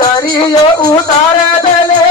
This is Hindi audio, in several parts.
दरियो उतारे देले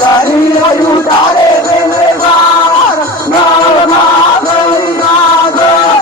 दरियो उतारे देले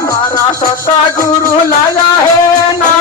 मारा सत्ता गुरु लाया है ना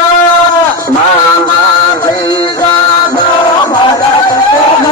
मारा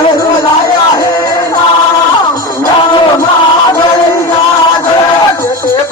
गुरु लाया है ना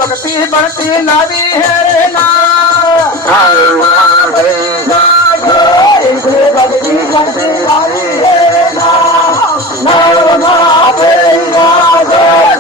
भक्ति भक्ति लावी है ना भक्ति भक्ति लावी है ना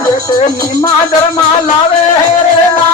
जैसे नीमा धर्मा लावे है ना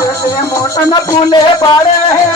जैसे मोटन फूले पाड़े है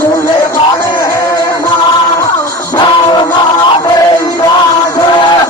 फूले पाड़े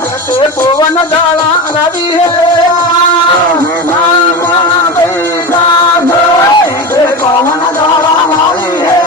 जैसे पवन दाला रवि है पवन दाला रवि है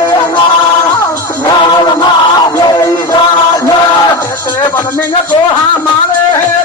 जैसे वन में को हमारे है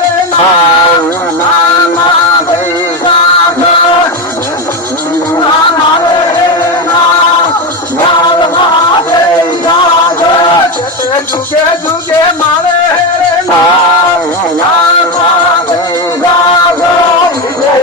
जुगे जुगे मारे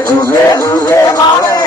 जुगे जुगे मारे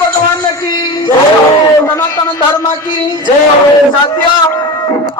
भगवान की जय, सनातन धर्म की जय। सत्य।